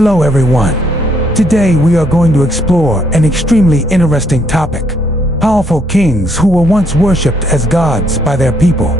Hello everyone. Today we are going to explore an extremely interesting topic. Powerful kings who were once worshipped as gods by their people.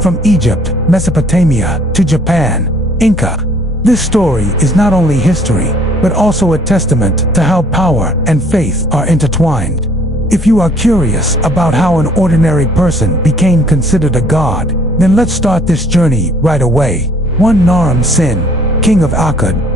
From Egypt, Mesopotamia, to Japan, Inca. This story is not only history, but also a testament to how power and faith are intertwined. If you are curious about how an ordinary person became considered a god, then let's start this journey right away. 1. Naram-Sin, king of Akkad.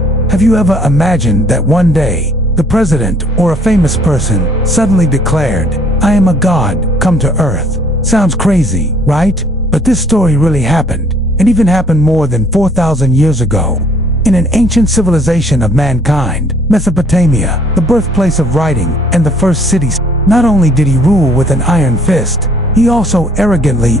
Have you ever imagined that one day, the president or a famous person suddenly declared, "I am a god, come to earth"? Sounds crazy, right? But this story really happened, and even happened more than 4,000 years ago. In an ancient civilization of mankind, Mesopotamia, the birthplace of writing and the first city, not only did he rule with an iron fist, he also arrogantly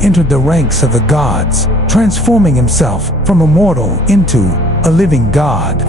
entered the ranks of the gods, transforming himself from a mortal into a living god.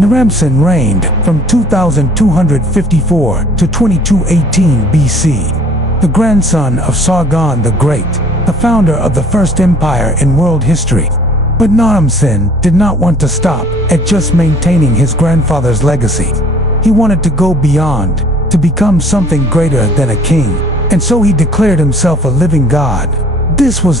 Naram-Sin reigned from 2254 to 2218 BC. The grandson of Sargon the Great, the founder of the first empire in world history. But Naram-Sin did not want to stop at just maintaining his grandfather's legacy. He wanted to go beyond, to become something greater than a king, and so he declared himself a living god. This was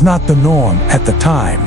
not the norm at the time.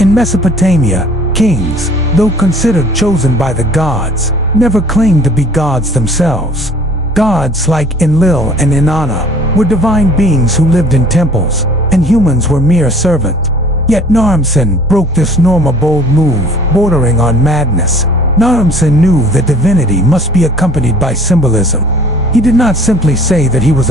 In Mesopotamia, kings, though considered chosen by the gods, never claimed to be gods themselves. Gods like Enlil and Inanna were divine beings who lived in temples, and humans were mere servants. Yet Naram-Sin broke this norm, a bold move, bordering on madness. Naram-Sin knew that divinity must be accompanied by symbolism. He did not simply say that he was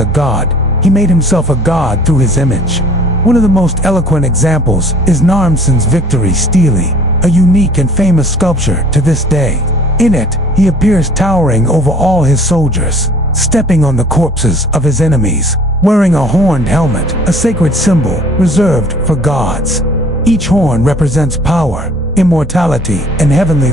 a god, he made himself a god through his image. One of the most eloquent examples is Naram-Sin's victory stele, a unique and famous sculpture to this day. In it, he appears towering over all his soldiers, stepping on the corpses of his enemies, wearing a horned helmet, a sacred symbol reserved for gods. Each horn represents power, immortality, and heavenly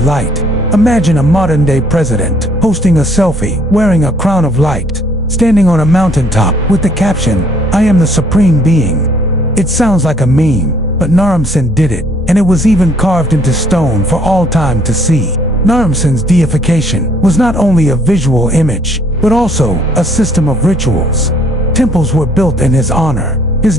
light. Imagine a modern-day president posting a selfie wearing a crown of light, standing on a mountaintop with the caption, "I am the supreme being." It sounds like a meme, but Naram-Sin did it, and it was even carved into stone for all time to see. Naram-Sin's deification was not only a visual image, but also a system of rituals. Temples were built in his honor, his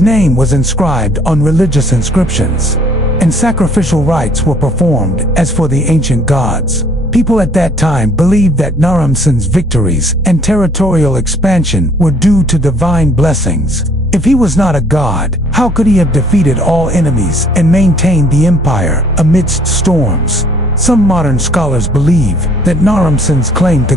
name was inscribed on religious inscriptions, and sacrificial rites were performed as for the ancient gods. People at that time believed that Naram-Sin's victories and territorial expansion were due to divine blessings. If he was not a god, how could he have defeated all enemies and maintained the empire amidst storms? Some modern scholars believe that Naram-Sin's claim to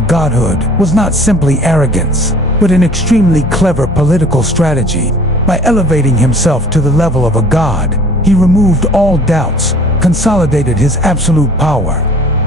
godhood was not simply arrogance, but an extremely clever political strategy. By elevating himself to the level of a god, he removed all doubts, consolidated his absolute power,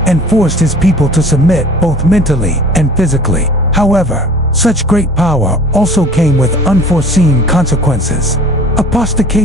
and forced his people to submit both mentally and physically. However, such great power also came with unforeseen consequences. Apostolic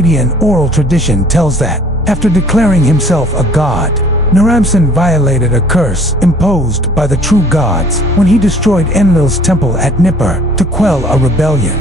oral tradition tells that, after declaring himself a god, Naram-Sin violated a curse imposed by the true gods when he destroyed Enlil's temple at Nippur to quell a rebellion.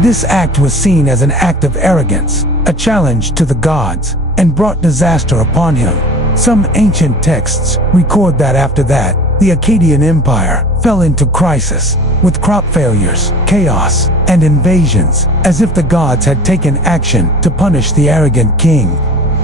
This act was seen as an act of arrogance, a challenge to the gods, and brought disaster upon him. Some ancient texts record that after that, the Akkadian Empire fell into crisis, with crop failures, chaos, and invasions, as if the gods had taken action to punish the arrogant king.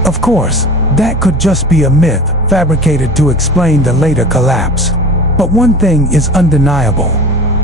Of course, that could just be a myth fabricated to explain the later collapse. But one thing is undeniable.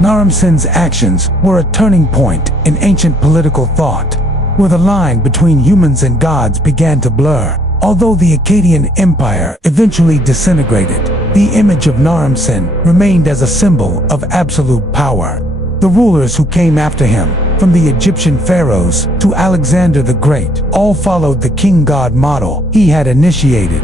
Naram-Sin's actions were a turning point in ancient political thought, where the line between humans and gods began to blur. Although the Akkadian Empire eventually disintegrated, the image of Naram-Sin remained as a symbol of absolute power. The rulers who came after him, from the Egyptian pharaohs to Alexander the Great, all followed the king-god model he had initiated.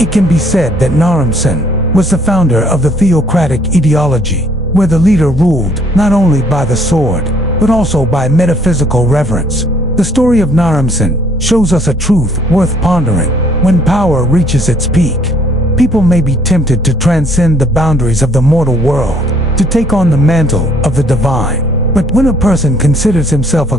It can be said that Naram-Sin was the founder of the theocratic ideology, where the leader ruled not only by the sword, but also by metaphysical reverence. The story of Naram-Sin shows us a truth worth pondering. When power reaches its peak, people may be tempted to transcend the boundaries of the mortal world, to take on the mantle of the divine. But when a person considers himself a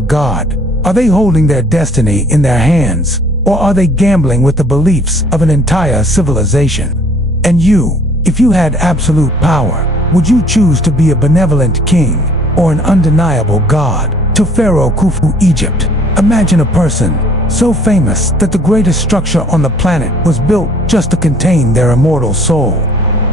god, are they holding their destiny in their hands, or are they gambling with the beliefs of an entire civilization? And you, If you had absolute power, would you choose to be a benevolent king or an undeniable god? To Pharaoh Khufu, Egypt. Imagine a person so famous that the greatest structure on the planet was built just to contain their immortal soul.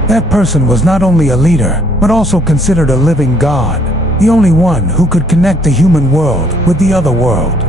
That person was not only a leader, but also considered a living god, the only one who could connect the human world with the other world.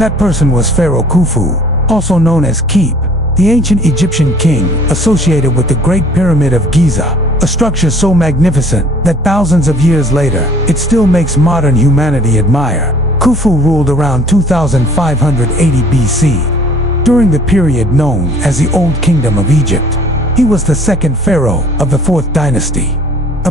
That person was Pharaoh Khufu, also known as Keep, the ancient Egyptian king associated with the Great Pyramid of Giza, a structure so magnificent that thousands of years later, it still makes modern humanity admire. Khufu ruled around 2580 BC, during the period known as the Old Kingdom of Egypt. He was the second pharaoh of the 4th dynasty, a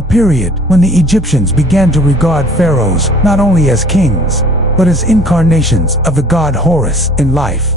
period when the Egyptians began to regard pharaohs not only as kings, but as incarnations of the god Horus in life,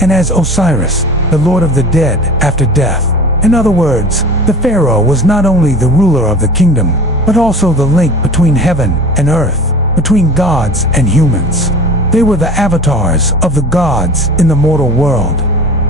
and as Osiris, the lord of the dead after death. In other words, the pharaoh was not only the ruler of the kingdom, but also the link between heaven and earth, between gods and humans. They were the avatars of the gods in the mortal world.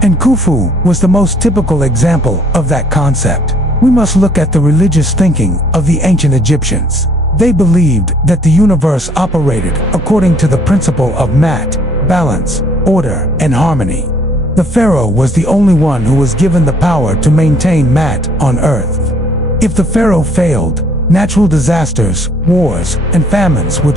And Khufu was the most typical example of that concept. We must look at the religious thinking of the ancient Egyptians. They believed that the universe operated according to the principle of Mat, balance, order, and harmony. The pharaoh was the only one who was given the power to maintain Mat on earth. If the pharaoh failed, natural disasters, wars, and famines would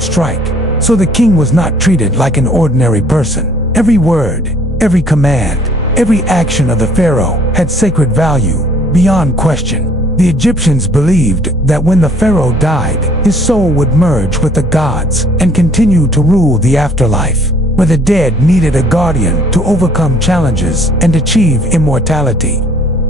strike. So the king was not treated like an ordinary person. Every word, every command, every action of the pharaoh had sacred value, beyond question. The Egyptians believed that when the pharaoh died, his soul would merge with the gods and continue to rule the afterlife, where the dead needed a guardian to overcome challenges and achieve immortality.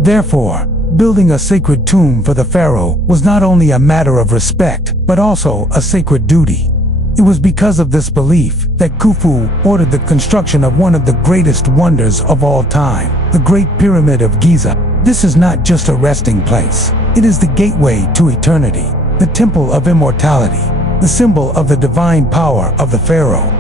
Therefore, building a sacred tomb for the pharaoh was not only a matter of respect, but also a sacred duty. It was because of this belief that Khufu ordered the construction of one of the greatest wonders of all time, the Great Pyramid of Giza. This is not just a resting place. It is the gateway to eternity, the temple of immortality, the symbol of the divine power of the pharaoh.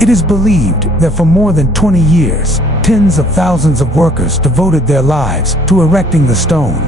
It is believed that for more than 20 years, tens of thousands of workers devoted their lives to erecting the stone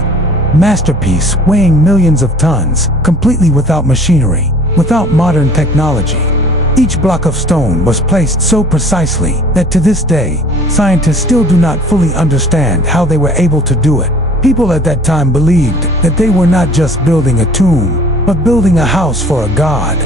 masterpiece weighing millions of tons, completely without machinery, without modern technology. Each block of stone was placed so precisely that to this day, scientists still do not fully understand how they were able to do it. People at that time believed that they were not just building a tomb, but building a house for a god.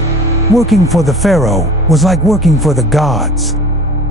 Working for the pharaoh was like working for the gods.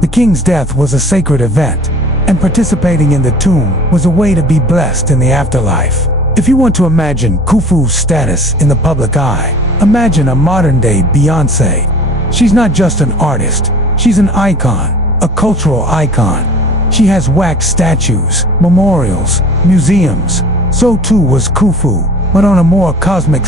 The king's death was a sacred event, and participating in the tomb was a way to be blessed in the afterlife. If you want to imagine Khufu's status in the public eye, imagine a modern-day Beyoncé. She's not just an artist, she's an icon, a cultural icon. She has wax statues, memorials, museums. So too was Khufu, but on a more cosmic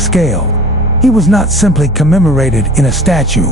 scale. He was not simply commemorated in a statue,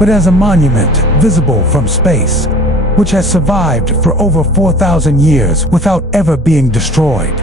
but as a monument visible from space, which has survived for over 4,000 years without ever being destroyed.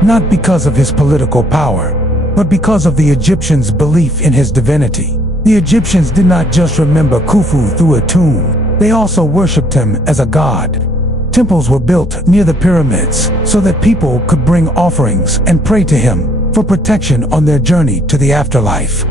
Not because of his political power, but because of the Egyptians' belief in his divinity. The Egyptians did not just remember Khufu through a tomb, they also worshipped him as a god. Temples were built near the pyramids so that people could bring offerings and pray to him for protection on their journey to the afterlife.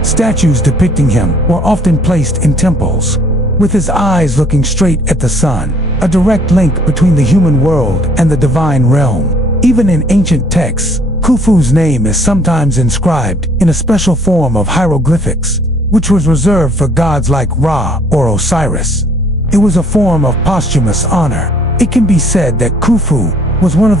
Statues depicting him were often placed in temples, with his eyes looking straight at the sun, a direct link between the human world and the divine realm. Even in ancient texts, Khufu's name is sometimes inscribed in a special form of hieroglyphics, which was reserved for gods like Ra or Osiris. It was a form of posthumous honor. It can be said that Khufu was one of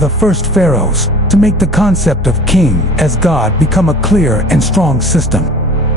the first pharaohs to make the concept of king as god become a clear and strong system.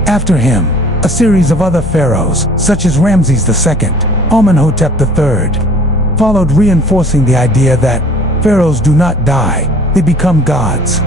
After him, a series of other pharaohs, such as Ramses II, Amenhotep III, followed, reinforcing the idea that pharaohs do not die, they become gods.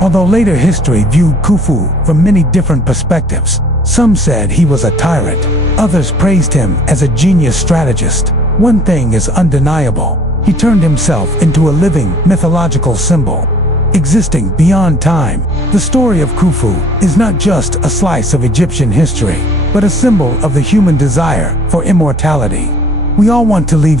Although later history viewed Khufu from many different perspectives, some said he was a tyrant, others praised him as a genius strategist. One thing is undeniable: he turned himself into a living mythological symbol, existing beyond time. The story of Khufu is not just a slice of Egyptian history, but a symbol of the human desire for immortality. We all want to leave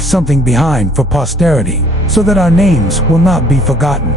something behind for posterity, so that our names will not be forgotten.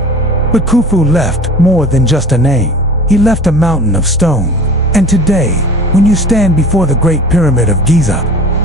But Khufu left more than just a name. He left a mountain of stone. And today, when you stand before the Great Pyramid of Giza,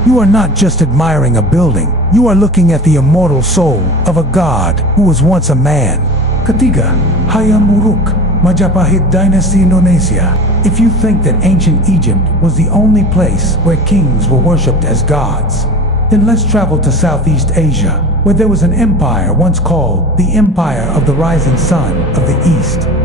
you are not just admiring a building, you are looking at the immortal soul of a god who was once a man. Ketiga, Hayam Wuruk, Majapahit Dynasty Indonesia. If you think that ancient Egypt was the only place where kings were worshipped as gods, then let's travel to Southeast Asia, where there was an empire once called the Empire of the Rising Sun of the East,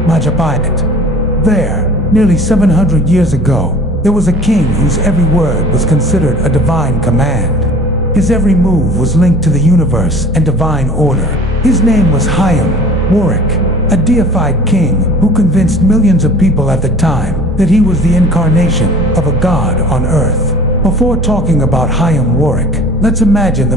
Majapahit. There, nearly 700 years ago, there was a king whose every word was considered a divine command. His every move was linked to the universe and divine order. His name was Hayam Wuruk, a deified king who convinced millions of people at the time that he was the incarnation of a god on earth. Before talking about Hayam Wuruk, let's imagine the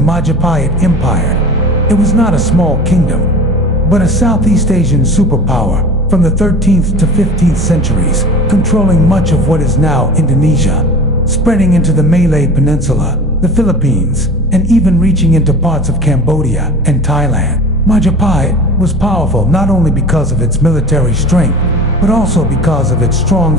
Majapahit Empire. It was not a small kingdom, but a Southeast Asian superpower from the 13th to 15th centuries, controlling much of what is now Indonesia, spreading into the Malay Peninsula, the Philippines, and even reaching into parts of Cambodia and Thailand. Majapahit was powerful not only because of its military strength, but also because of its strong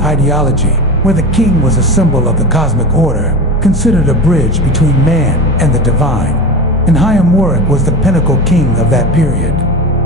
ideology, where the king was a symbol of the cosmic order, considered a bridge between man and the divine. And Hayam Wuruk was the pinnacle king of that period.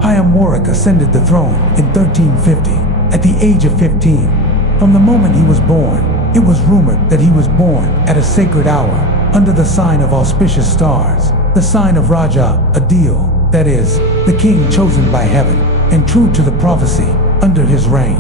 Hayam Wuruk ascended the throne in 1350, at the age of 15. From the moment he was born, it was rumored that he was born at a sacred hour, under the sign of auspicious stars, the sign of Raja Adil, that is, the king chosen by heaven, and true to the prophecy, under his reign.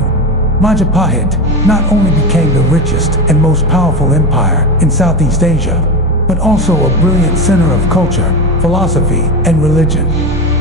Majapahit not only became the richest and most powerful empire in Southeast Asia, but also a brilliant center of culture, philosophy, and religion.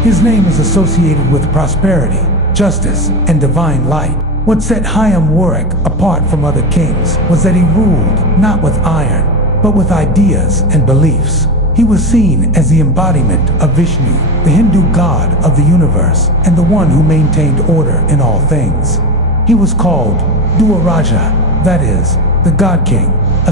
His name is associated with prosperity, justice, and divine light. What set Hayam Wuruk apart from other kings was that he ruled not with iron, but with ideas and beliefs. He was seen as the embodiment of Vishnu, the Hindu god of the universe, and the one who maintained order in all things. He was called Dua Raja, that is, the God King, a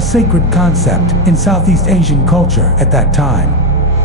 sacred concept in Southeast Asian culture at that time.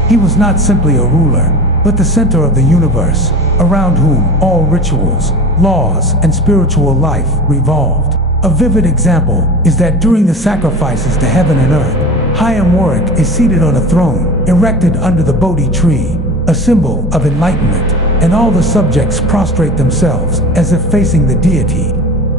He was not simply a ruler, but the center of the universe, around whom all rituals, laws, and spiritual life revolved. A vivid example is that during the sacrifices to heaven and earth, Hayam Wuruk is seated on a throne erected under the Bodhi tree, a symbol of enlightenment, and all the subjects prostrate themselves as if facing the deity.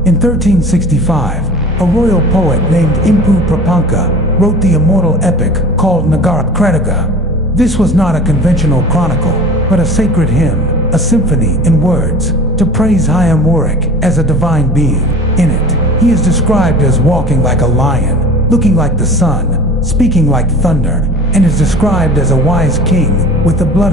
In 1365, a royal poet named Impu Prapanka wrote the immortal epic called Nagara Krataga. This was not a conventional chronicle, but a sacred hymn, a symphony in words, to praise Hayam Wuruk as a divine being. In it, he is described as walking like a lion, looking like the sun, speaking like thunder, and is described as a wise king with the blood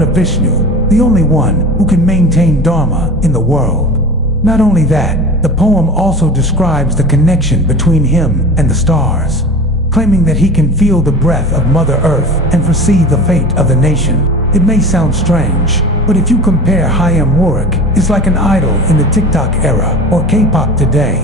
of Vishnu, the only one who can maintain Dharma in the world. Not only that, the poem also describes the connection between him and the stars, claiming that he can feel the breath of Mother Earth and foresee the fate of the nation. It may sound strange, but if you compare Hayam Wuruk, it's like an idol in the TikTok era or K-pop today.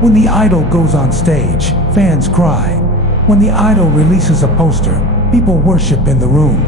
When the idol goes on stage, fans cry. When the idol releases a poster, people worship in the room.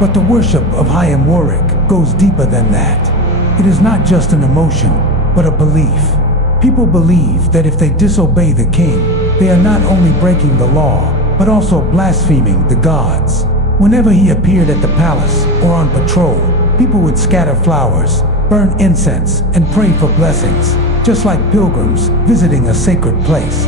But the worship of Hayam Wuruk goes deeper than that. It is not just an emotion, but a belief. People believe that if they disobey the king, they are not only breaking the law, but also blaspheming the gods. Whenever he appeared at the palace or on patrol, people would scatter flowers, burn incense, and pray for blessings, just like pilgrims visiting a sacred place.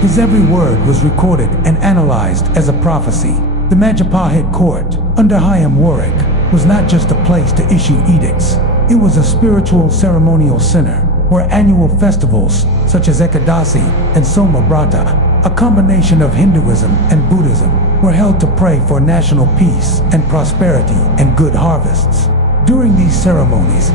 His every word was recorded and analyzed as a prophecy. The Majapahit court, under Hayam Wuruk, was not just a place to issue edicts. It was a spiritual ceremonial center, where annual festivals such as Ekadasi and Somabrata, a combination of Hinduism and Buddhism, were held to pray for national peace and prosperity and good harvests. During these ceremonies,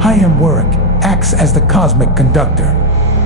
Hayam Wuruk acts as the cosmic conductor.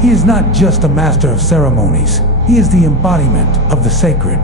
He is not just a master of ceremonies, he is the embodiment of the sacred.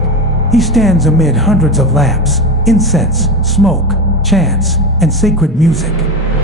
He stands amid hundreds of lamps, incense, smoke, chants, and sacred music,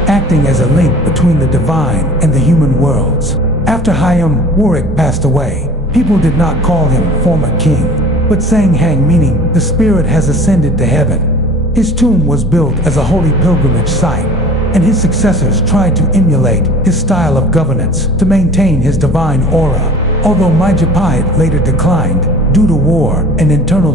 acting as a link between the divine and the human worlds. After Hayam Wuruk passed away, people did not call him former king, but sang hang, meaning the spirit has ascended to heaven. His tomb was built as a holy pilgrimage site, and his successors tried to emulate his style of governance to maintain his divine aura. Although Majapahit later declined due to war and internal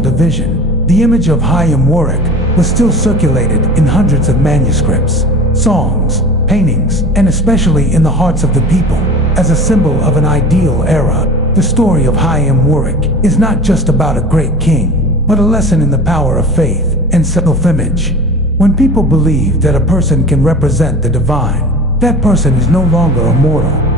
division, the image of Hayam Wuruk was still circulated in hundreds of manuscripts, songs, paintings, and especially in the hearts of the people as a symbol of an ideal era. The story of Hayam Wuruk is not just about a great king, but a lesson in the power of faith and self-image. When people believe that a person can represent the divine, that person is no longer a mortal,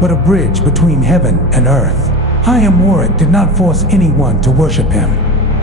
but a bridge between heaven and earth. Hayam Wuruk did not force anyone to worship him,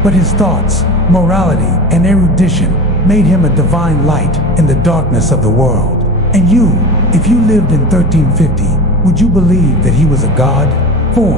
but his thoughts, morality, and erudition made him a divine light in the darkness of the world. And you, if you lived in 1350, would you believe that he was a god? 4.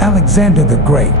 Alexander the Great.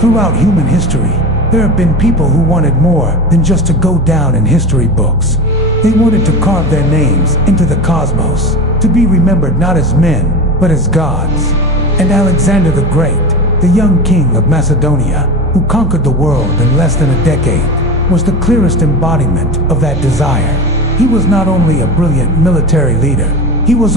Throughout human history, there have been people who wanted more than just to go down in history books. They wanted to carve their names into the cosmos, to be remembered not as men, but as gods. And Alexander the Great, the young king of Macedonia, who conquered the world in less than a decade, was the clearest embodiment of that desire. He was not only a brilliant military leader, he was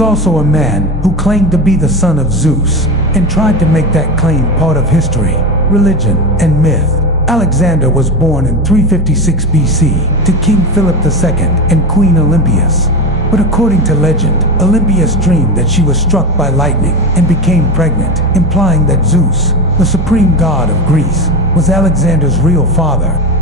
also a man who claimed to be the son of Zeus, and tried to make that claim part of history, religion, and myth. Alexander was born in 356 BC to King Philip II and Queen Olympias. But according to legend, Olympias dreamed that she was struck by lightning and became pregnant, implying that Zeus, the supreme god of Greece, was Alexander's real father.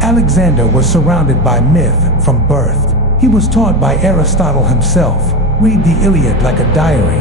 Alexander was surrounded by myth from birth. He was taught by Aristotle himself, read the Iliad like a diary,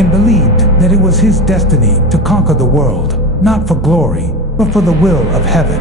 and believed that it was his destiny to conquer the world, not for glory, but for the will of heaven.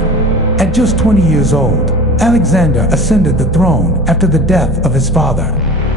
At just 20 years old, Alexander ascended the throne after the death of his father.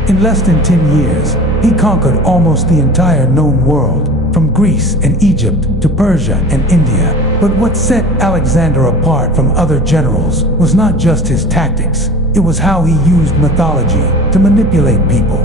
In less than 10 years, he conquered almost the entire known world, from Greece and Egypt to Persia and India. But what set Alexander apart from other generals was not just his tactics, it was how he used mythology to manipulate people.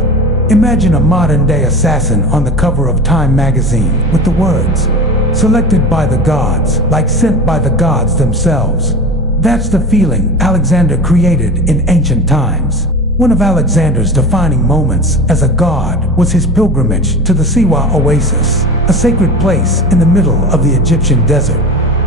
Imagine a modern-day assassin on the cover of Time magazine with the words, "Selected by the gods, like sent by the gods themselves." That's the feeling Alexander created in ancient times. One of Alexander's defining moments as a god was his pilgrimage to the Siwa Oasis, a sacred place in the middle of the Egyptian desert.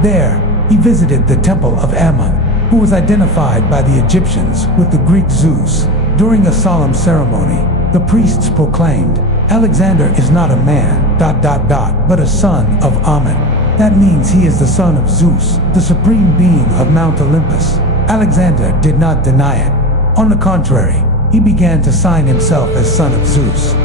There, he visited the temple of Ammon, who was identified by the Egyptians with the Greek Zeus. During a solemn ceremony, the priests proclaimed, "Alexander is not a man, but a son of Ammon." That means he is the son of Zeus, the supreme being of Mount Olympus. Alexander did not deny it. On the contrary, he began to sign himself as son of Zeus,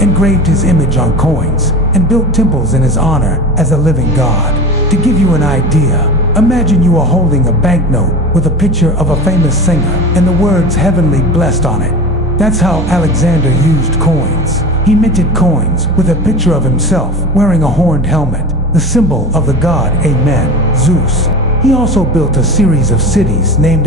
engraved his image on coins, and built temples in his honor as a living god. To give you an idea, imagine you are holding a banknote with a picture of a famous singer and the words "heavenly blessed" on it. That's how Alexander used coins. He minted coins with a picture of himself wearing a horned helmet, the symbol of the god Amen, Zeus. He also built a series of cities named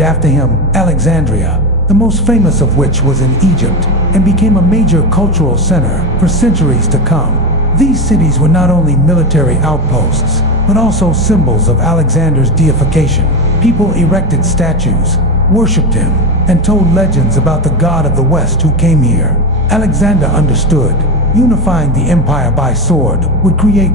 after him, Alexandria, the most famous of which was in Egypt, and became a major cultural center for centuries to come. These cities were not only military outposts, but also symbols of Alexander's deification. People erected statues, worshipped him, and told legends about the god of the West who came here. Alexander understood, unifying the empire by sword would create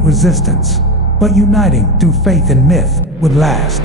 resistance, but uniting through faith and myth would last.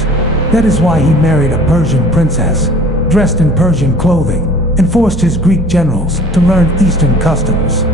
That is why he married a Persian princess, dressed in Persian clothing, and forced his Greek generals to learn Eastern customs.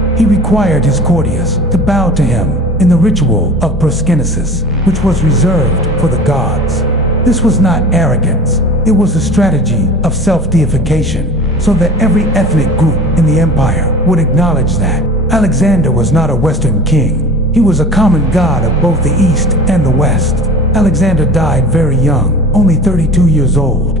He required his courtiers to bow to him in the ritual of proskynesis, which was reserved for the gods. This was not arrogance, it was a strategy of self-deification, so that every ethnic group in the empire would acknowledge that Alexander was not a Western king. He was a common god of both the East and the West. Alexander died very young, only 32 years old.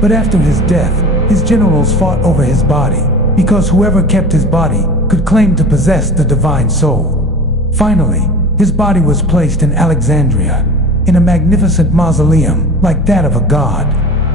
But after his death, his generals fought over his body, because whoever kept his body could claim to possess the divine soul. Finally, his body was placed in Alexandria, in a magnificent mausoleum like that of a god.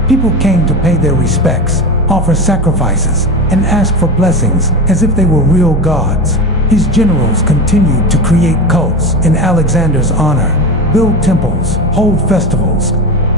People came to pay their respects, offer sacrifices, and ask for blessings as if they were real gods. His generals continued to create cults in Alexander's honor, build temples, hold festivals.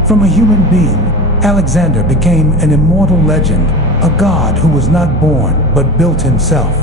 From a human being, Alexander became an immortal legend, a god who was not born but built himself.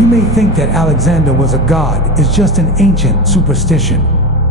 You may think that Alexander was a god is just an ancient superstition.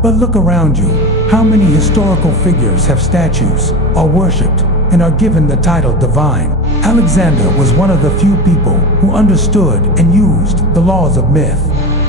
But look around you. How many historical figures have statues, are worshipped, and are given the title divine? Alexander was one of the few people who understood and used the laws of myth,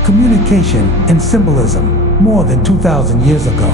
communication, and symbolism more than 2,000 years ago.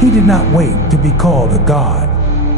He did not wait to be called a god.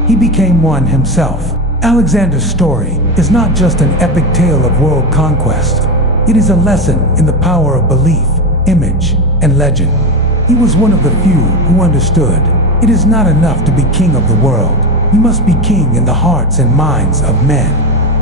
He became one himself. Alexander's story is not just an epic tale of world conquest. It is a lesson in the power of belief, image, and legend. He was one of the few who understood it is not enough to be king of the world. You must be king in the hearts and minds of men.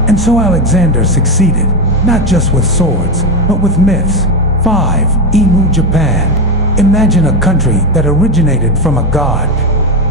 And so Alexander succeeded, not just with swords, but with myths. 5. Imu, Japan. Imagine a country that originated from a god,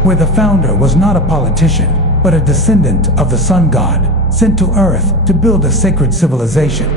where the founder was not a politician, but a descendant of the sun god, sent to Earth to build a sacred civilization.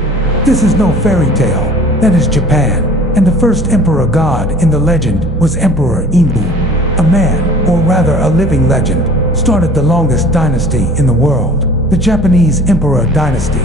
This is no fairy tale. That is Japan, and the first emperor god in the legend was Emperor Imu. A man, or rather a living legend, started the longest dynasty in the world, the Japanese Emperor Dynasty,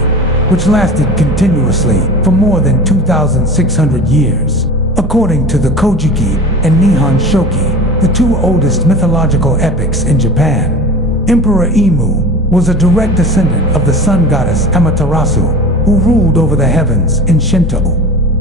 which lasted continuously for more than 2,600 years. According to the Kojiki and Nihon Shoki, the two oldest mythological epics in Japan, Emperor Imu was a direct descendant of the sun goddess Amaterasu, who ruled over the heavens in Shinto.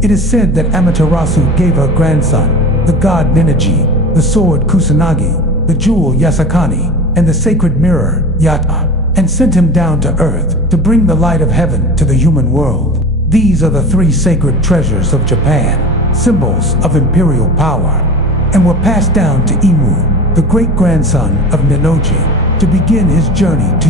It is said that Amaterasu gave her grandson, the god Ninigi, the sword Kusanagi, the jewel Yasakani, and the sacred mirror Yata, and sent him down to earth to bring the light of heaven to the human world. These are the three sacred treasures of Japan, symbols of imperial power, and were passed down to Imu, the great-grandson of Ninnoji, to begin his journey to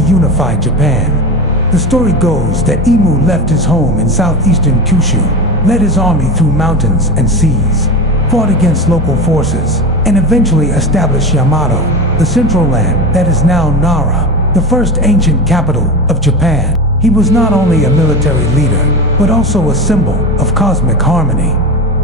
unify Japan. The story goes that Imu left his home in southeastern Kyushu, led his army through mountains and seas, fought against local forces, and eventually established Yamato, the central land that is now Nara, the first ancient capital of Japan. He was not only a military leader, but also a symbol of cosmic harmony.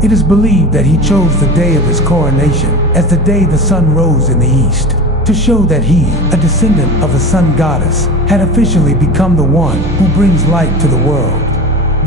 It is believed that he chose the day of his coronation as the day the sun rose in the east, to show that he, a descendant of the sun goddess, had officially become the one who brings light to the world.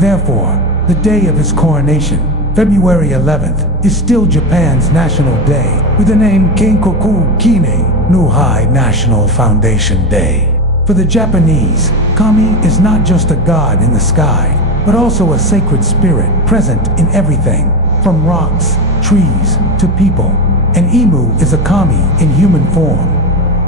Therefore, the day of his coronation, February 11th, is still Japan's national day, with the name Kenkoku Kine Nuhai National Foundation Day. For the Japanese, Kami is not just a god in the sky, but also a sacred spirit present in everything, from rocks, trees, to people. And Imu is a kami in human form.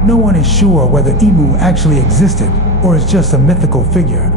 No one is sure whether Imu actually existed or is just a mythical figure,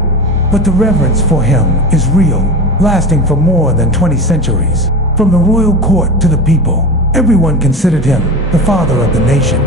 but the reverence for him is real, lasting for more than 20 centuries. From the royal court to the people, everyone considered him the father of the nation,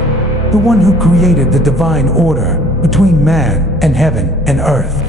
the one who created the divine order between man and heaven and earth.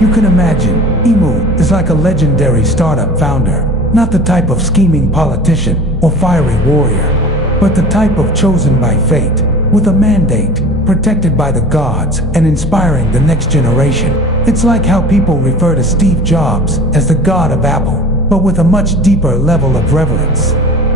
You can imagine, Imu is like a legendary startup founder, not the type of scheming politician or fiery warrior, but the type of chosen by fate, with a mandate, protected by the gods, and inspiring the next generation. It's like how people refer to Steve Jobs as the god of Apple, but with a much deeper level of reverence.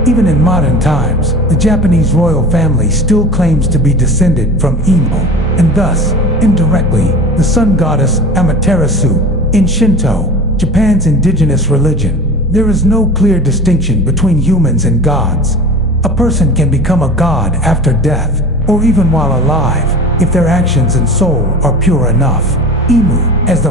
Even in modern times, the Japanese royal family still claims to be descended from Imu, and thus, indirectly, the sun goddess Amaterasu. In Shinto, Japan's indigenous religion, there is no clear distinction between humans and gods. A person can become a god after death, or even while alive, if their actions and soul are pure enough. Imu, as the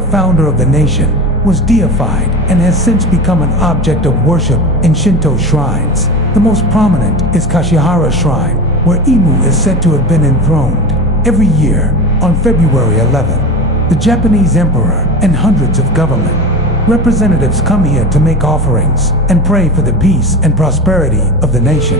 founder of the nation, was deified and has since become an object of worship in Shinto shrines. The most prominent is Kashihara Shrine, where Imu is said to have been enthroned. Every year, on February 11th, the Japanese emperor and hundreds of government representatives come here to make offerings and pray for the peace and prosperity of the nation.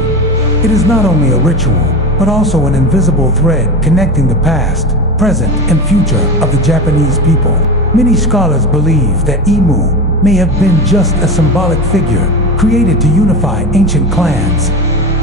It is not only a ritual, but also an invisible thread connecting the past, present, and future of the Japanese people. Many scholars believe that Imu may have been just a symbolic figure created to unify ancient clans,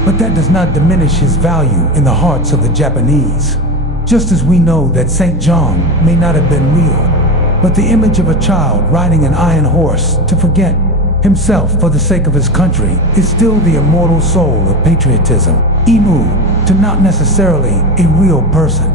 but that does not diminish his value in the hearts of the Japanese. Just as we know that St. John may not have been real, but the image of a child riding an iron horse to forget himself for the sake of his country is still the immortal soul of patriotism. Imu, to not necessarily a real person.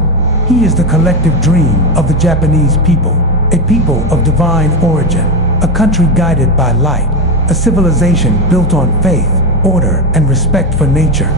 He is the collective dream of the Japanese people, a people of divine origin, a country guided by light, a civilization built on faith, order, and respect for nature.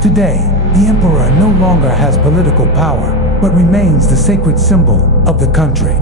Today, the emperor no longer has political power, but remains the sacred symbol of the country.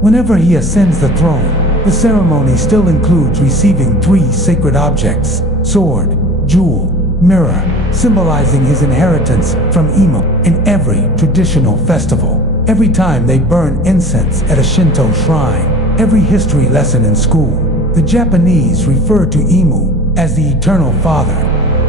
Whenever he ascends the throne, the ceremony still includes receiving 3 sacred objects: sword, jewel, mirror, symbolizing his inheritance from Imu. In every traditional festival, every time they burn incense at a Shinto shrine, every history lesson in school, the Japanese refer to Imu as the Eternal Father.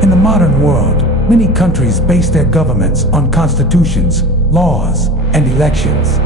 In the modern world, many countries base their governments on constitutions, laws, and elections.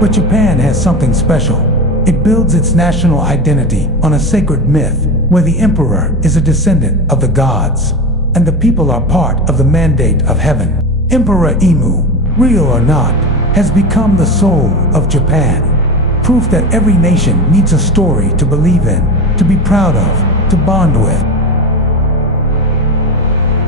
But Japan has something special. It builds its national identity on a sacred myth where the emperor is a descendant of the gods, and the people are part of the mandate of heaven. Emperor Imu, real or not, has become the soul of Japan. Proof that every nation needs a story to believe in, to be proud of, to bond with.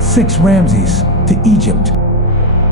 6 Ramses to Egypt.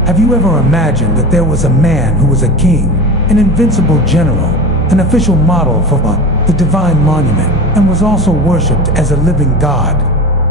Have you ever imagined that there was a man who was a king, an invincible general, an official model for the divine monument, and was also worshipped as a living god?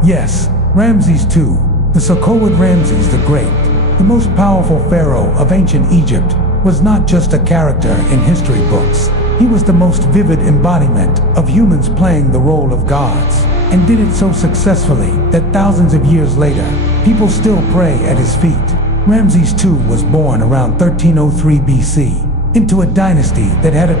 Yes, Ramses II, the so-called Ramses the Great, the most powerful pharaoh of ancient Egypt, was not just a character in history books. He was the most vivid embodiment of humans playing the role of gods, and did it so successfully that thousands of years later, people still pray at his feet. Ramses II was born around 1303 BC, into a dynasty that had a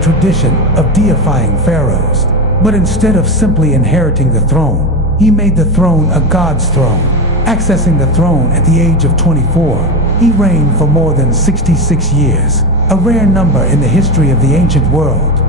tradition of deifying pharaohs. But instead of simply inheriting the throne, he made the throne a god's throne. Accessing the throne at the age of 24, he reigned for more than 66 years, a rare number in the history of the ancient world.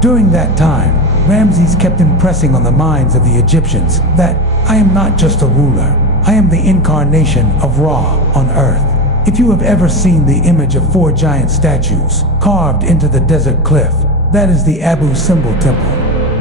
During that time, Ramses kept impressing on the minds of the Egyptians that, "I am not just a ruler, I am the incarnation of Ra on earth." If you have ever seen the image of 4 giant statues carved into the desert cliff, that is the Abu Simbel Temple,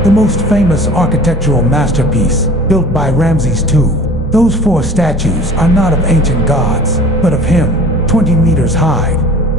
the most famous architectural masterpiece built by Ramses II. Those 4 statues are not of ancient gods, but of him, 20 meters high,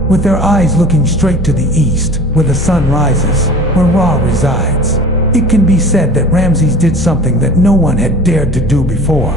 with their eyes looking straight to the east, where the sun rises, where Ra resides. It can be said that Ramses did something that no one had dared to do before,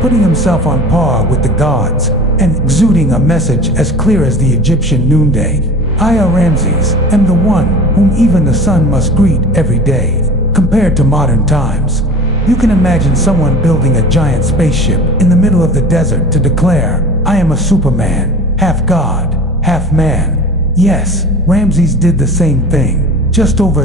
putting himself on par with the gods, and exuding a message as clear as the Egyptian noonday. "I, Ramses, am the one whom even the sun must greet every day." Compared to modern times, you can imagine someone building a giant spaceship in the middle of the desert to declare, "I am a Superman, half god, half man." Yes, Ramses did the same thing, just over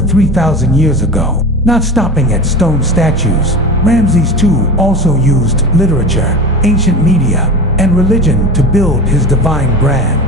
3,000 years ago. Not stopping at stone statues, Ramses II also used literature, ancient media, and religion to build his divine brand.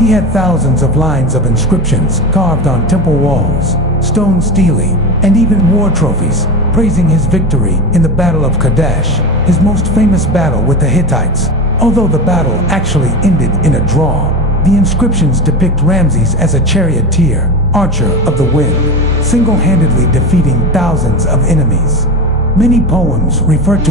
He had thousands of lines of inscriptions carved on temple walls, stone stelae, and even war trophies, praising his victory in the Battle of Kadesh, his most famous battle with the Hittites. Although the battle actually ended in a draw, the inscriptions depict Ramses as a charioteer, archer of the wind, single-handedly defeating thousands of enemies. Many poems refer to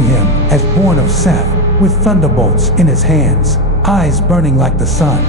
him as born of Seth, with thunderbolts in his hands, eyes burning like the sun.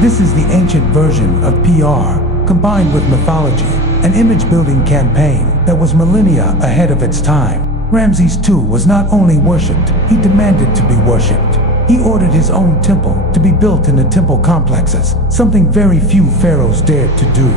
This is the ancient version of PR, combined with mythology, an image-building campaign that was millennia ahead of its time. Ramses II was not only worshipped, he demanded to be worshipped. He ordered his own temple to be built in the temple complexes, something very few pharaohs dared to do.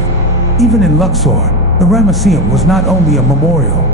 Even in Luxor, the Ramesseum was not only a memorial,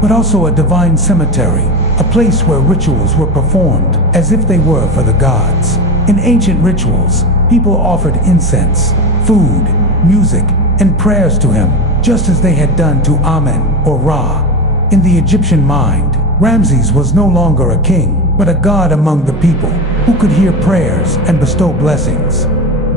but also a divine cemetery, a place where rituals were performed as if they were for the gods. In ancient rituals, people offered incense, food, music, and prayers to him, just as they had done to Amen or Ra. In the Egyptian mind, Ramses was no longer a king, but a god among the people, who could hear prayers and bestow blessings.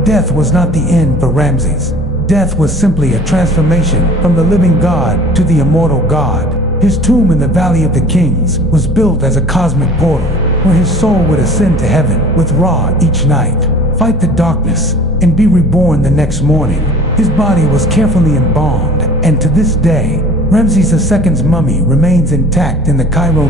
Death was not the end for Ramses. Death was simply a transformation from the living god to the immortal god. His tomb in the Valley of the Kings was built as a cosmic portal, where his soul would ascend to heaven with Ra each night, fight the darkness, and be reborn the next morning. His body was carefully embalmed, and to this day, Ramses II's mummy remains intact in the Cairo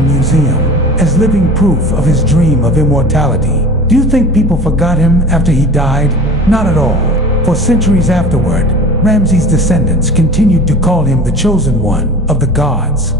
Museum, as living proof of his dream of immortality. Do you think people forgot him after he died? Not at all. For centuries afterward, Ramses' descendants continued to call him the chosen one of the gods,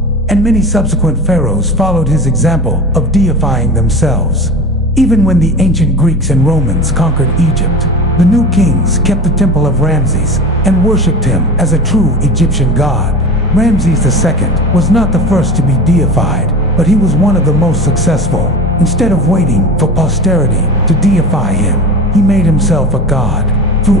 and many subsequent pharaohs followed his example of deifying themselves. Even when the ancient Greeks and Romans conquered Egypt, the new kings kept the temple of Ramses and worshipped him as a true Egyptian god. Ramses II was not the first to be deified, but he was one of the most successful. Instead of waiting for posterity to deify him, he made himself a god through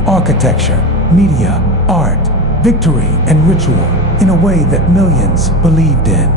architecture, media, art, victory, and ritual in a way that millions believed in.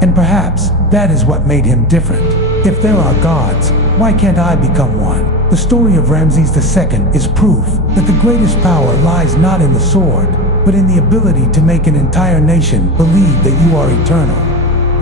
And perhaps that is what made him different. If there are gods, why can't I become one? The story of Ramses II is proof that the greatest power lies not in the sword, but in the ability to make an entire nation believe that you are eternal.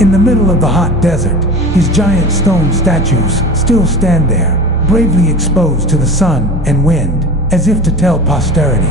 In the middle of the hot desert, his giant stone statues still stand there, bravely exposed to the sun and wind, as if to tell posterity,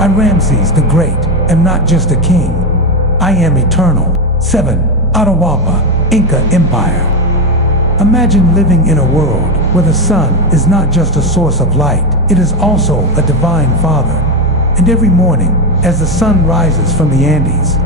I, Ramses the Great, am not just a king. I am eternal. 7. Atahualpa, Inca Empire. Imagine living in a world where the sun is not just a source of light, it is also a divine father. And every morning, as the sun rises from the Andes,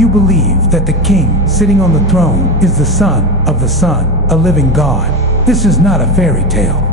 you believe that the king sitting on the throne is the son of the sun, a living god. This is not a fairy tale.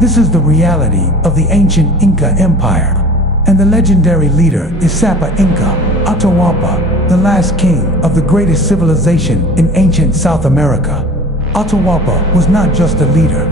This is the reality of the ancient Inca Empire. And the legendary leader is Sapa Inca, Atahualpa, the last king of the greatest civilization in ancient South America. Atahualpa was not just a leader.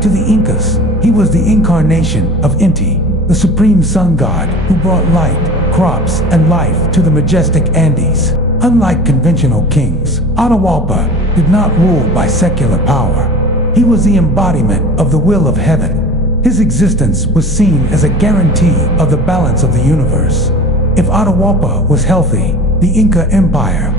To the Incas, he was the incarnation of Inti, the supreme sun god who brought light, crops, and life to the majestic Andes. Unlike conventional kings, Atahualpa did not rule by secular power. He was the embodiment of the will of heaven. His existence was seen as a guarantee of the balance of the universe. If Atahualpa was healthy, the Inca Empire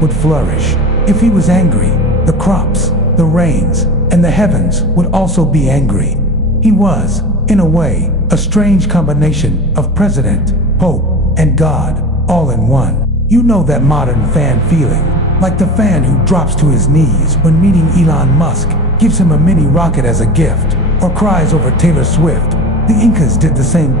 would flourish. If he was angry, the crops, the rains, and the heavens would also be angry. He was, in a way, a strange combination of president, pope, and God, all in one. You know that modern fan feeling, like the fan who drops to his knees when meeting Elon Musk, gives him a mini rocket as a gift, or cries over Taylor Swift. The Incas did the same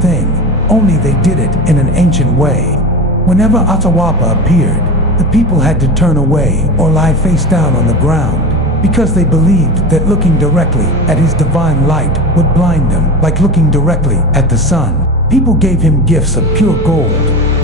thing, only they did it in an ancient way. Whenever Atahualpa appeared, the people had to turn away or lie face down on the ground, because they believed that looking directly at his divine light would blind them, like looking directly at the sun. People gave him gifts of pure gold,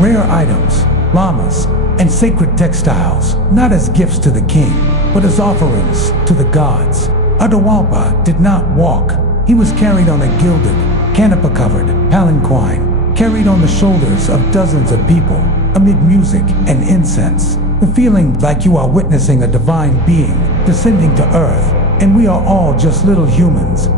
rare items, llamas, and sacred textiles, not as gifts to the king, but as offerings to the gods. Atahualpa did not walk. He was carried on a gilded, canopy-covered palanquin, carried on the shoulders of dozens of people, amid music and incense. The feeling like you are witnessing a divine being descending to earth, and we are all just little humans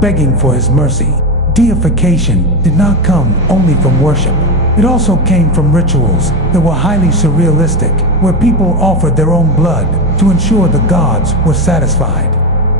begging for his mercy. Deification did not come only from worship. It also came from rituals that were highly surrealistic, where people offered their own blood to ensure the gods were satisfied.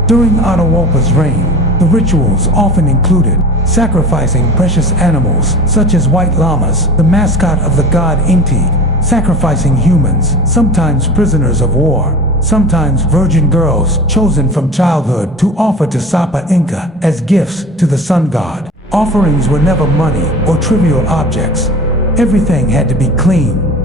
During Atahualpa's reign, the rituals often included sacrificing precious animals such as white llamas, the mascot of the god Inti, sacrificing humans, sometimes prisoners of war, sometimes virgin girls chosen from childhood to offer to Sapa Inca as gifts to the sun god. Offerings were never money or trivial objects. Everything had to be clean,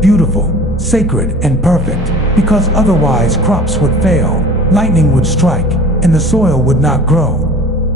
beautiful, sacred, and perfect, because otherwise crops would fail, lightning would strike, and the soil would not grow.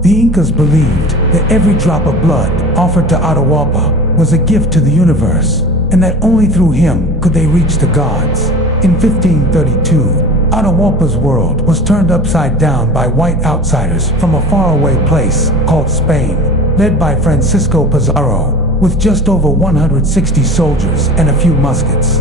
The Incas believed that every drop of blood offered to Atahualpa was a gift to the universe, and that only through him could they reach the gods. In 1532, Atahualpa's world was turned upside down by white outsiders from a faraway place called Spain, led by Francisco Pizarro, with just over 160 soldiers and a few muskets.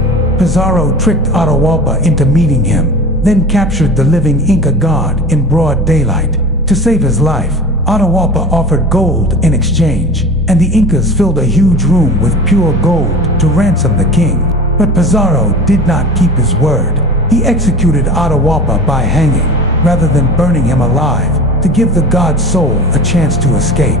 Pizarro tricked Atahualpa into meeting him, then captured the living Inca god in broad daylight. To save his life, Atahualpa offered gold in exchange, and the Incas filled a huge room with pure gold to ransom the king. But Pizarro did not keep his word. He executed Atahualpa by hanging, rather than burning him alive, to give the god's soul a chance to escape.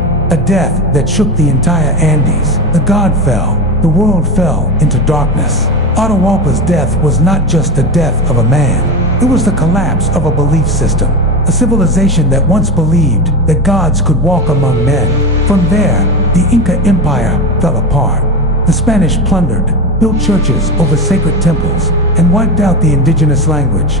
A death that shook the entire Andes. The god fell, the world fell into darkness. Atahualpa's death was not just the death of a man, it was the collapse of a belief system. A civilization that once believed that gods could walk among men. From there, the Inca Empire fell apart. The Spanish plundered, built churches over sacred temples, and wiped out the indigenous language.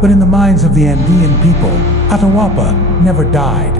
But in the minds of the Andean people, Atahualpa never died.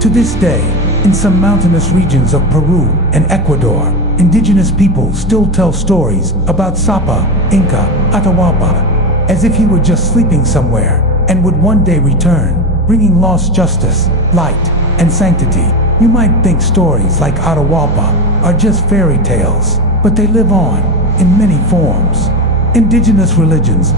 To this day, in some mountainous regions of Peru and Ecuador, indigenous people still tell stories about Sapa, Inca, Atahualpa, as if he were just sleeping somewhere and would one day return, bringing lost justice, light, and sanctity. You might think stories like Atahualpa are just fairy tales, but they live on in many forms. Indigenous religions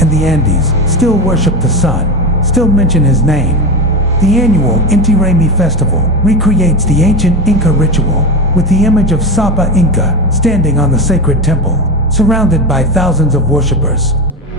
in the Andes still worship the sun, still mention his name. The annual Inti Raymi festival recreates the ancient Inca ritual with the image of Sapa Inca standing on the sacred temple, surrounded by thousands of worshippers.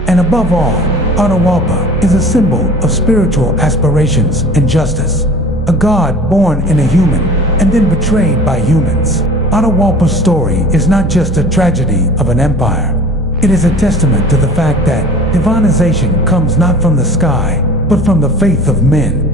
And above all, Atahualpa is a symbol of spiritual aspirations and justice. A god born in a human and then betrayed by humans. Atahualpa's story is not just a tragedy of an empire. It is a testament to the fact that divinization comes not from the sky, but from the faith of men.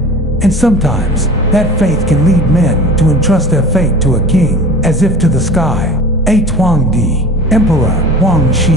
And sometimes, that faith can lead men to entrust their fate to a king, as if to the sky. A Huangdi, Emperor Huang Shi,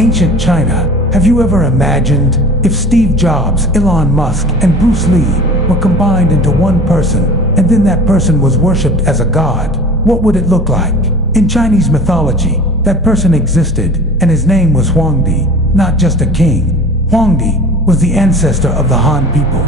Ancient China. Have you ever imagined if Steve Jobs, Elon Musk, and Bruce Lee were combined into one person, and then that person was worshipped as a god? What would it look like? In Chinese mythology, that person existed, and his name was Huangdi, not just a king. Huangdi was the ancestor of the Han people,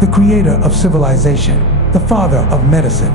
the creator of civilization, the father of medicine,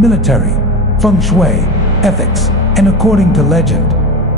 military, feng shui, ethics, and according to legend,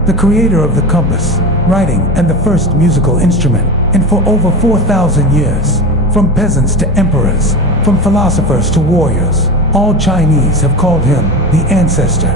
the creator of the compass, writing, and the first musical instrument. And for over 4,000 years, from peasants to emperors, from philosophers to warriors, all Chinese have called him the ancestor.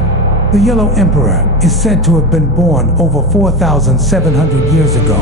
The Yellow Emperor is said to have been born over 4,700 years ago,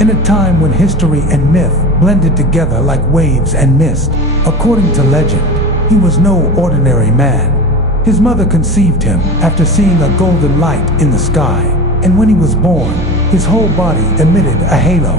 in a time when history and myth blended together like waves and mist. According to legend, he was no ordinary man. His mother conceived him after seeing a golden light in the sky, and when he was born, his whole body emitted a halo.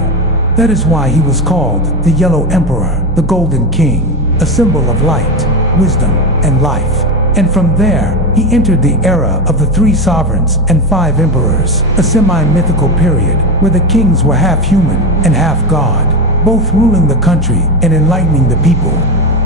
That is why he was called the Yellow Emperor, the Golden King, a symbol of light, wisdom, and life. And from there, he entered the era of the 3 sovereigns and 5 emperors, a semi-mythical period where the kings were half human and half god, both ruling the country and enlightening the people.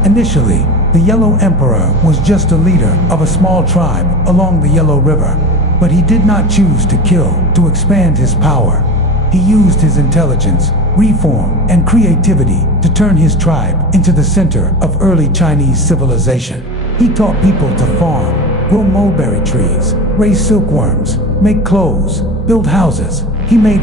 Initially, the Yellow Emperor was just a leader of a small tribe along the Yellow River, but he did not choose to kill to expand his power. He used his intelligence, reform, and creativity to turn his tribe into the center of early Chinese civilization. He taught people to farm, grow mulberry trees, raise silkworms, make clothes, build houses. He made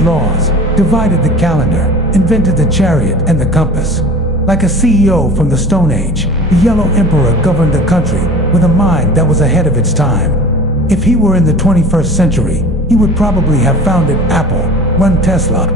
laws, divided the calendar, invented the chariot and the compass. Like a CEO from the Stone Age, the Yellow Emperor governed the country with a mind that was ahead of its time. If he were in the 21st century, he would probably have founded Apple, run Tesla,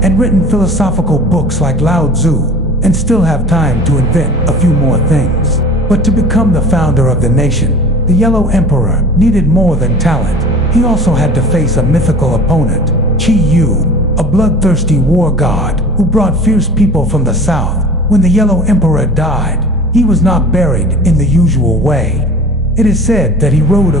and written philosophical books like Lao Tzu, and still have time to invent a few more things. But to become the founder of the nation, the Yellow Emperor needed more than talent. He also had to face a mythical opponent, Qi Yu, a bloodthirsty war god who brought fierce people from the south. When the Yellow Emperor died, he was not buried in the usual way. It is said that he rode a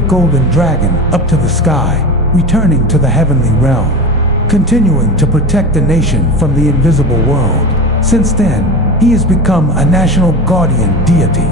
golden dragon up to the sky, returning to the heavenly realm, continuing to protect the nation from the invisible world. Since then, he has become a national guardian deity,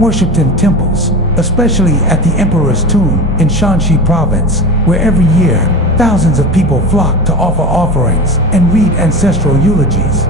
worshipped in temples, especially at the Emperor's tomb in Shanxi province, where every year, thousands of people flock to offer offerings and read ancestral eulogies.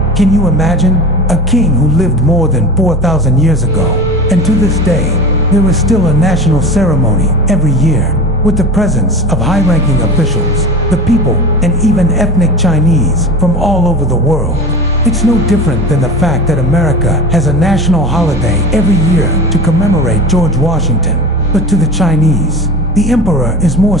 Can you imagine? A king who lived more than 4,000 years ago, and to this day, there is still a national ceremony every year, with the presence of high-ranking officials, the people, and even ethnic Chinese from all over the world. It's no different than the fact that America has a national holiday every year to commemorate George Washington. But to the Chinese, the emperor is more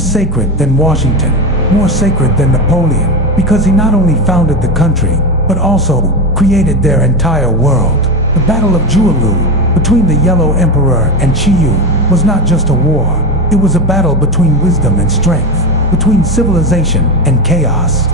sacred than Washington, more sacred than Napoleon, because he not only founded the country, but also created their entire world. The Battle of Juelu between the Yellow Emperor and Qi Yu was not just a war. It was a battle between wisdom and strength, between civilization and chaos.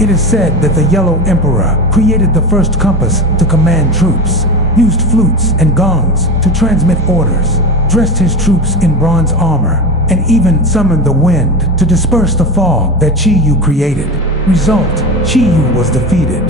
It is said that the Yellow Emperor created the first compass to command troops, used flutes and gongs to transmit orders, dressed his troops in bronze armor, and even summoned the wind to disperse the fog that Qiyu created. Result, Qiyu was defeated.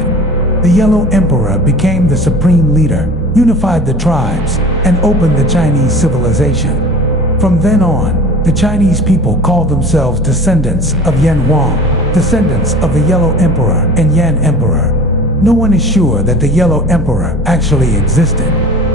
The Yellow Emperor became the supreme leader, unified the tribes, and opened the Chinese civilization. From then on, the Chinese people called themselves descendants of Yan Huang, descendants of the Yellow Emperor and Yan Emperor. No one is sure that the Yellow Emperor actually existed,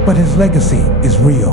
but his legacy is real.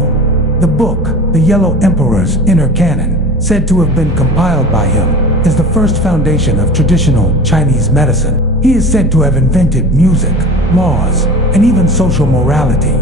The book, The Yellow Emperor's Inner Canon, said to have been compiled by him, is the first foundation of traditional Chinese medicine. He is said to have invented music, laws, and even social morality.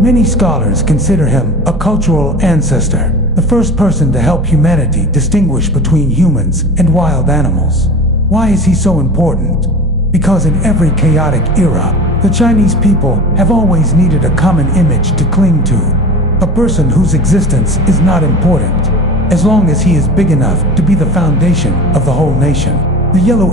Many scholars consider him a cultural ancestor, the first person to help humanity distinguish between humans and wild animals. Why is he so important? Because in every chaotic era, the Chinese people have always needed a common image to cling to. A person whose existence is not important, as long as he is big enough to be the foundation of the whole nation. The Yellow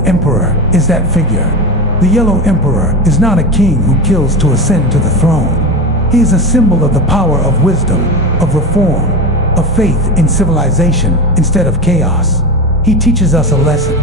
Emperor is that figure. The Yellow Emperor is not a king who kills to ascend to the throne. He is a symbol of the power of wisdom, of reform, of faith in civilization instead of chaos. He teaches us a lesson.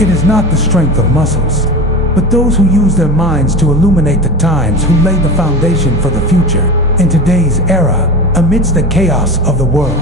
It is not the strength of muscles, but those who use their minds to illuminate the times, who lay the foundation for the future. In today's era, amidst the chaos of the world,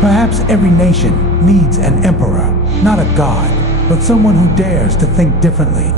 perhaps every nation needs an emperor, not a god, but someone who dares to think differently,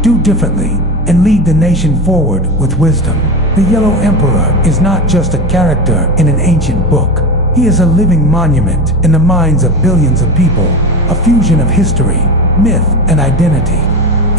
do differently, and lead the nation forward with wisdom. The Yellow Emperor is not just a character in an ancient book. He is a living monument in the minds of billions of people, a fusion of history, myth, and identity.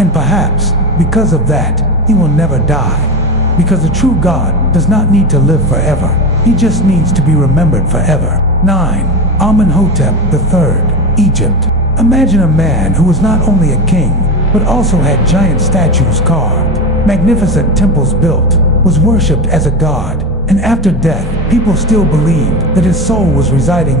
And perhaps, because of that, he will never die. Because the true God does not need to live forever. He just needs to be remembered forever. 9. Amenhotep III, Egypt. Imagine a man who was not only a king, but also had giant statues carved, magnificent temples built, was worshipped as a god, and after death, people still believed that his soul was residing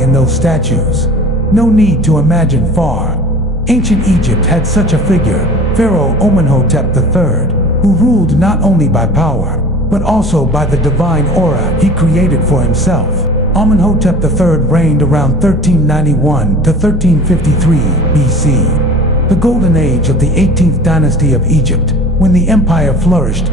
in those statues. No need to imagine far. Ancient Egypt had such a figure, Pharaoh Amenhotep III, who ruled not only by power, but also by the divine aura he created for himself. Amenhotep III reigned around 1391 to 1353 BC, the golden age of the 18th dynasty of Egypt, when the empire flourished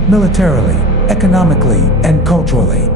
militarily, economically, and culturally.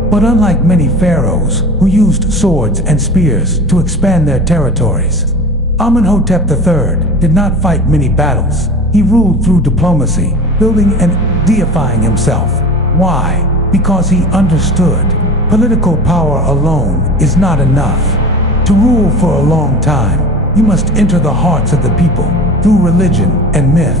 But unlike many pharaohs who used swords and spears to expand their territories, Amenhotep III did not fight many battles. He ruled through diplomacy, building and deifying himself. Why? Because he understood political power alone is not enough. To rule for a long time, you must enter the hearts of the people through religion and myth.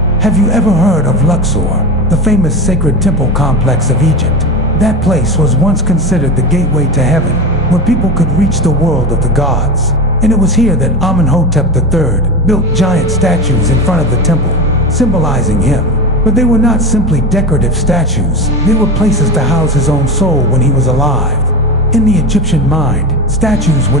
Have you ever heard of Luxor, the famous sacred temple complex of Egypt? That place was once considered the gateway to heaven, where people could reach the world of the gods. And it was here that Amenhotep III built giant statues in front of the temple, symbolizing him. But they were not simply decorative statues. They were places to house his own soul when he was alive. In the Egyptian mind, statues were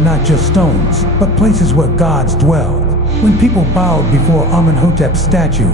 not just stones, but places where gods dwelled. When people bowed before Amenhotep's statue,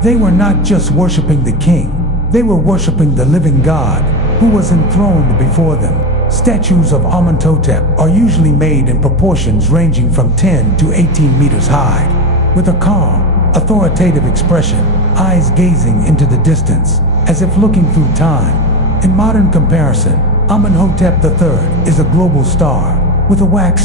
they were not just worshiping the king. They were worshiping the living God who was enthroned before them. Statues of Amenhotep are usually made in proportions ranging from 10 to 18 meters high, with a calm, authoritative expression, eyes gazing into the distance, as if looking through time. In modern comparison, Amenhotep III is a global star, with a wax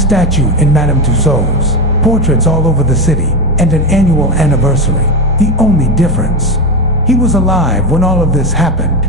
statue in Madame Tussauds, portraits all over the city, and an annual anniversary. The only difference: he was alive when all of this happened.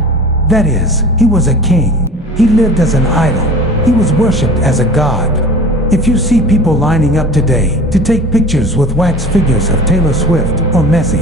That is, he was a king. He lived as an idol. He was worshipped as a god. If you see people lining up today to take pictures with wax figures of Taylor Swift or Messi,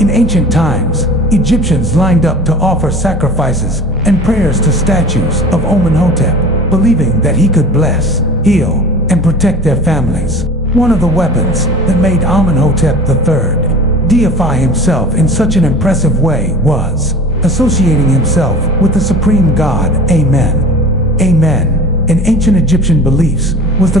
in ancient times, Egyptians lined up to offer sacrifices and prayers to statues of Amenhotep, believing that he could bless, heal, and protect their families. One of the weapons that made Amenhotep III deify himself in such an impressive way was associating himself with the supreme god Amen. Amen, in ancient Egyptian beliefs, was the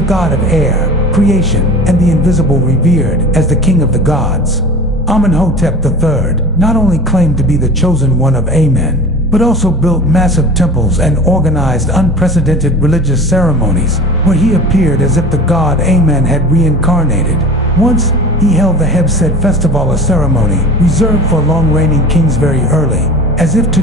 god of air, creation, and the invisible, revered as the king of the gods. Amenhotep III not only claimed to be the chosen one of Amen, but also built massive temples and organized unprecedented religious ceremonies where he appeared as if the god Amen had reincarnated. Once, he held the Hebset festival, a ceremony reserved for long-reigning kings, very early, as if to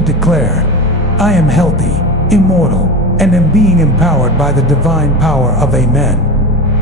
declare, "I am healthy, immortal, and am being empowered by the divine power of Amen."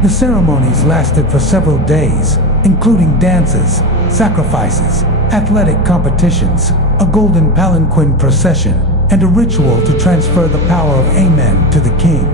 The ceremonies lasted for several days, including dances, sacrifices, athletic competitions, a golden palanquin procession, and a ritual to transfer the power of Amen to the king.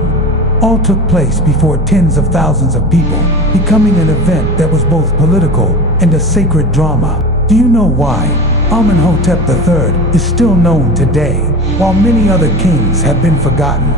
All took place before tens of thousands of people, becoming an event that was both political and a sacred drama. Do you know why Amenhotep III is still known today, while many other kings have been forgotten?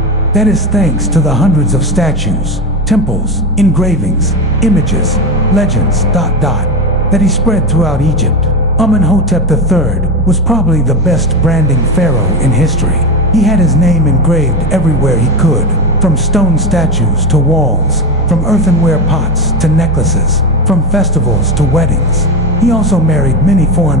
That is thanks to the hundreds of statues, temples, engravings, images, legends, that he spread throughout Egypt. Amenhotep III was probably the best branding pharaoh in history. He had his name engraved everywhere he could, from stone statues to walls, from earthenware pots to necklaces, from festivals to weddings. He also married many foreign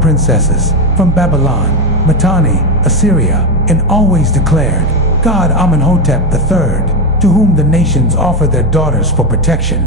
princesses, from Babylon, Mitanni, Assyria, and always declared, "God Amenhotep III, to whom the nations offer their daughters for protection."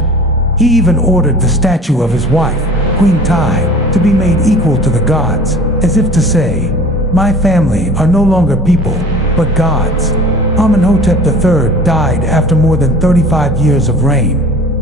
He even ordered the statue of his wife, Queen Tai, to be made equal to the gods, as if to say, "My family are no longer people, but gods." Amenhotep III died after more than 35 years of reign,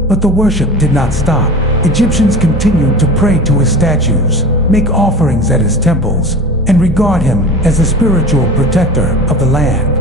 but the worship did not stop. Egyptians continued to pray to his statues, make offerings at his temples, and regard him as the spiritual protector of the land.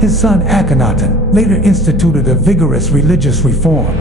His son Akhenaten later instituted a vigorous religious reform,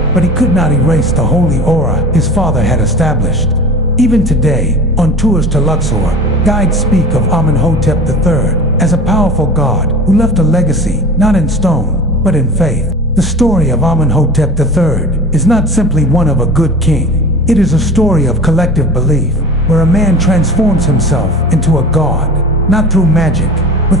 but he could not erase the holy aura his father had established. Even today, on tours to Luxor, guides speak of Amenhotep III as a powerful god who left a legacy not in stone, but in faith. The story of Amenhotep III is not simply one of a good king. It is a story of collective belief, where a man transforms himself into a god, not through magic, but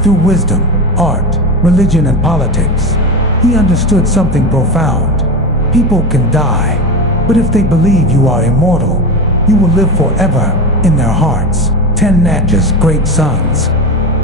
through wisdom, art, religion, and politics. He understood something profound. People can die, but if they believe you are immortal, you will live forever in their hearts. 10 Natchez great sons.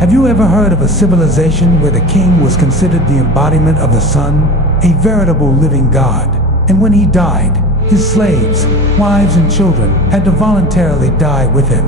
Have you ever heard of a civilization where the king was considered the embodiment of the sun, a veritable living god? And when he died, his slaves, wives, and children had to voluntarily die with him.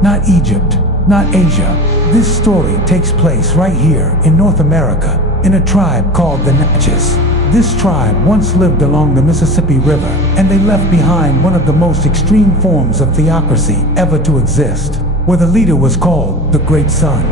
Not Egypt, not Asia. This story takes place right here in North America, in a tribe called the Natchez. This tribe once lived along the Mississippi River, and they left behind one of the most extreme forms of theocracy ever to exist, where the leader was called the Great Sun.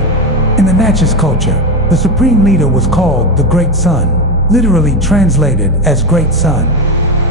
In the Natchez culture, the supreme leader was called the Great Sun, literally translated as Great Sun.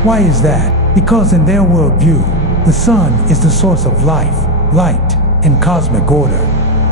Why is that? Because in their worldview, the sun is the source of life, light, and cosmic order.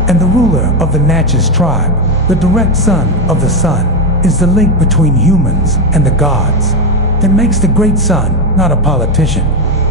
And the ruler of the Natchez tribe, the direct son of the sun, is the link between humans and the gods. That makes the Great Sun not a politician,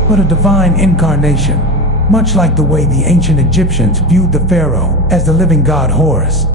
but a divine incarnation, much like the way the ancient Egyptians viewed the pharaoh as the living god Horus,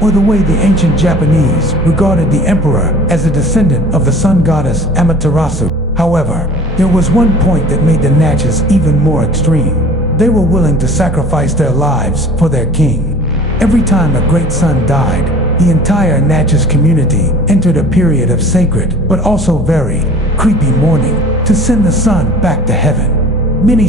or the way the ancient Japanese regarded the emperor as a descendant of the sun goddess Amaterasu. However, there was one point that made the Natchez even more extreme. They were willing to sacrifice their lives for their king. Every time a great sun died, the entire Natchez community entered a period of sacred, but also very creepy mourning, to send the sun back to heaven. Many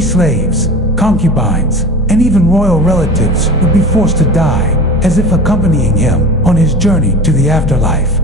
slaves, concubines, and even royal relatives would be forced to die, as if accompanying him on his journey to the afterlife.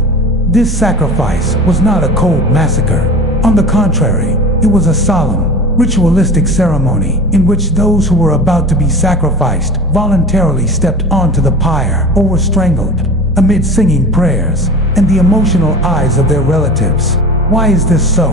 This sacrifice was not a cold massacre. On the contrary, it was a solemn, ritualistic ceremony in which those who were about to be sacrificed voluntarily stepped onto the pyre or were strangled, amid singing prayers and the emotional eyes of their relatives. Why is this so?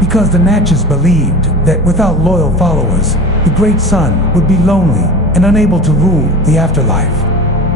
Because the Natchez believed that without loyal followers, the Great Sun would be lonely and unable to rule the afterlife.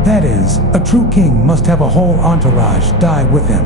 That is, a true king must have a whole entourage die with him,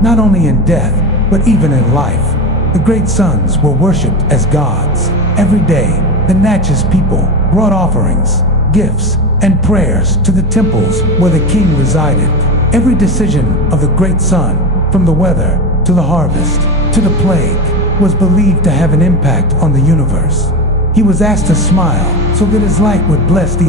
not only in death, but even in life. The Great Sons were worshipped as gods. Every day, the Natchez people brought offerings, gifts, and prayers to the temples where the king resided. Every decision of the Great Sun, from the weather to the harvest to the plague, was believed to have an impact on the universe. He was asked to smile so that his light would bless the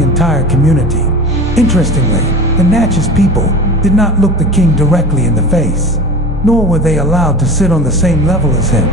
entire community. Interestingly, The Natchez people did not look the king directly in the face, nor were they allowed to sit on the same level as him,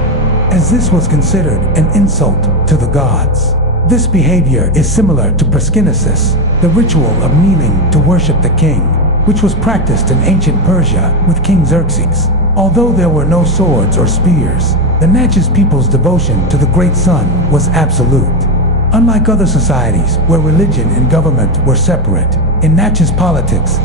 as this was considered an insult to the gods. This behavior is similar to proskynesis, the ritual of kneeling to worship the king, which was practiced in ancient Persia with King Xerxes. Although there were no swords or spears, the Natchez people's devotion to the great sun was absolute. Unlike other societies where religion and government were separate, in Natchez politics,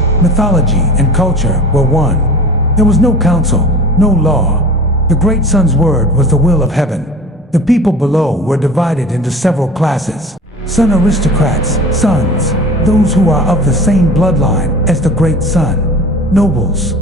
mythology and culture were one. There was no council, no law. The great sun's word was the will of heaven. The people below were divided into several classes. Sun aristocrats, sons, those who are of the same bloodline as the great sun. Nobles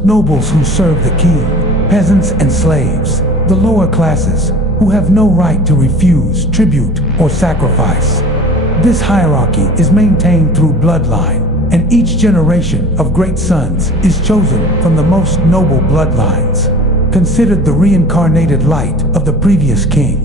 who serve the king. Peasants and slaves, the lower classes, who have no right to refuse tribute or sacrifice. This hierarchy is maintained through bloodline, and each generation of great sons is chosen from the most noble bloodlines, considered the reincarnated light of the previous king.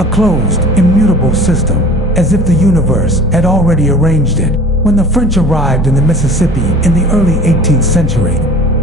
A closed, immutable system, as if the universe had already arranged it. When the French arrived in the Mississippi in the early 18th century,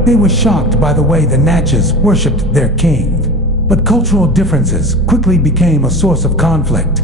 they were shocked by the way the Natchez worshipped their king. But cultural differences quickly became a source of conflict.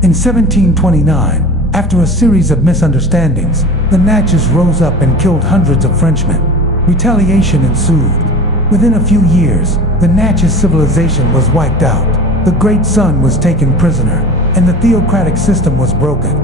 In 1729, after a series of misunderstandings, the Natchez rose up and killed hundreds of Frenchmen. Retaliation ensued. Within a few years, the Natchez civilization was wiped out. The great sun was taken prisoner, and the theocratic system was broken.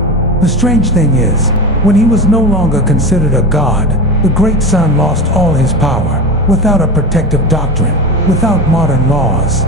The strange thing is, when he was no longer considered a god, the great sun lost all his power, without a protective doctrine, without modern laws.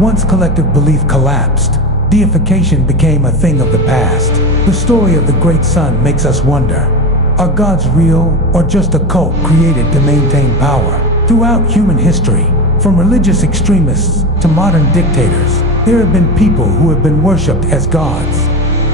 Once collective belief collapsed, deification became a thing of the past. The story of the great sun makes us wonder, are gods real or just a cult created to maintain power? Throughout human history, from religious extremists to modern dictators, there have been people who have been worshipped as gods.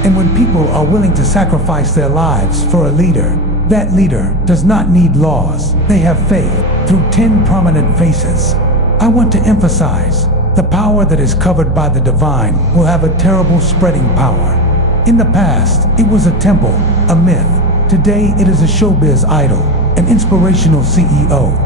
And when people are willing to sacrifice their lives for a leader, that leader does not need laws. They have faith through 10 prominent faces. I want to emphasize, the power that is covered by the divine will have a terrible spreading power. In the past, it was a temple, a myth. Today, it is a showbiz idol, an inspirational CEO.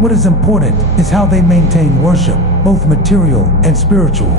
What is important is how they maintain worship, both material and spiritual.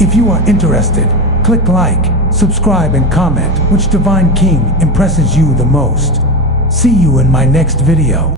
If you are interested, click like, subscribe and comment which divine king impresses you the most. See you in my next video.